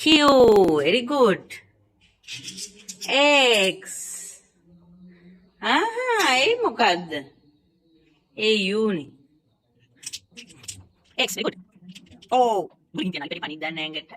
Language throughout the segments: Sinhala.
Q. Very good. X. ඒ මොකද්ද? ඒ U නේ. X. Very good. O. මුලින් තියන අල්පේ පණින්න දන්නේ නැහැ ඇඟට.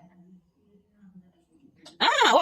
O.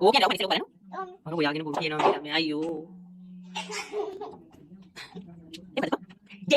O කියන්නේ ඔබ ඉතින් බලන්න. අර ඔයාගෙන බුරු කියනවා මේ අයියෝ. J.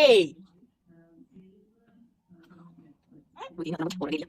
බුදි නතම පොරගිල්ල.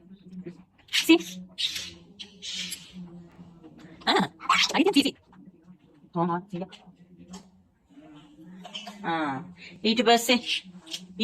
C. අයිති C. සීලා. ඊට පස්සේ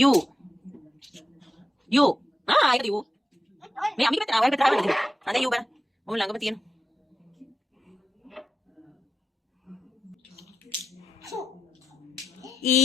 U. ඒක U. මේ අමික පැත්තට ආවල් පැත්තට ආවල් නේද? අද U බලන්න. ඔව් ළඟම තියෙනවා. E.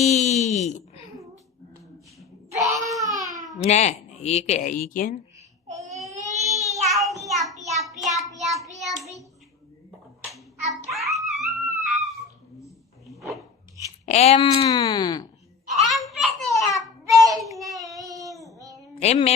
නෑ ඒක ඇයි කියන්නේ?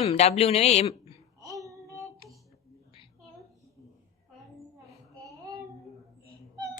M. W නෙවෙයි M.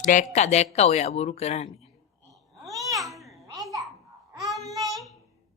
දැක්ක ඔයා බොරු කරන්නේ.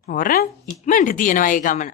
හොර ඉක්මනට තියනවා ඒ ගමන.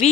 V.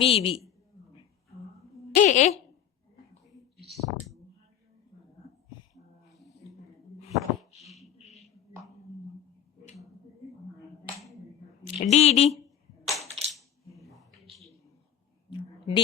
V. A. D. G.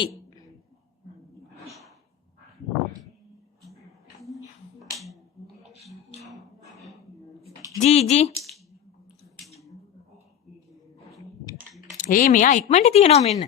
මෙයා ඉක්මනට තියනවා මෙන්න.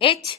H.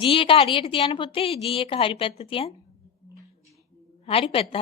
G එක හරියට තියන්න පුතේ. G එක හරි පැත්ත තියන්න. හරි පැත්ත.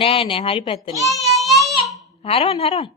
නෑ හරි පැත්ත නෙවෙයි. හරවන්න.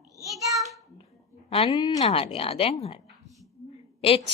අන්න හරි. දැන් හරි. H.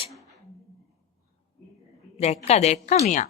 දැක්ක මෙයා.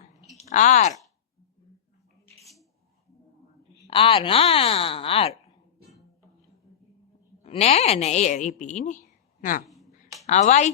R. නෑ ඒ P නේ. Y.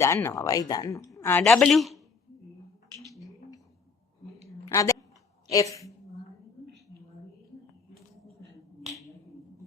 දන්නවා. W. F.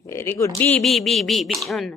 very good. B. ඔන්න.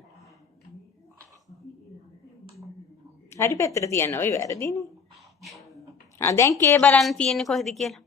හරි පැත්තට තියන්න. ඔය වැරදිනේ. දැන් K බලන්න තියෙන්නේ කොහෙද කියලා.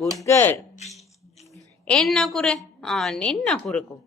good girl. N අකුර. N අකුරකෝ.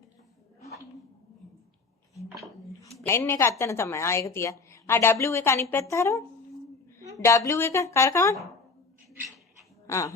N එක අතන තමයි. ඒක තියන්න. W එක අනිත් පැත්ත හරවන්න. W එක කරකවන්න.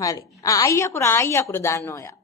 හරි. I අකුර දාන්න ඔයා.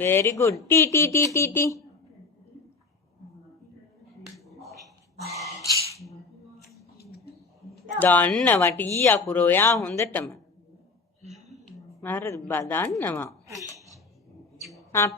very good. T. දන්නවා T අකුර ඔයා හොඳටම. හරිද? දන්නවා.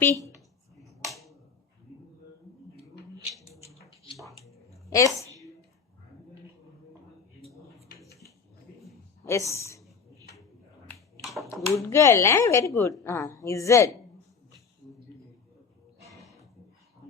P. S. good girl, very good. Z.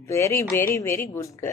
very good girl.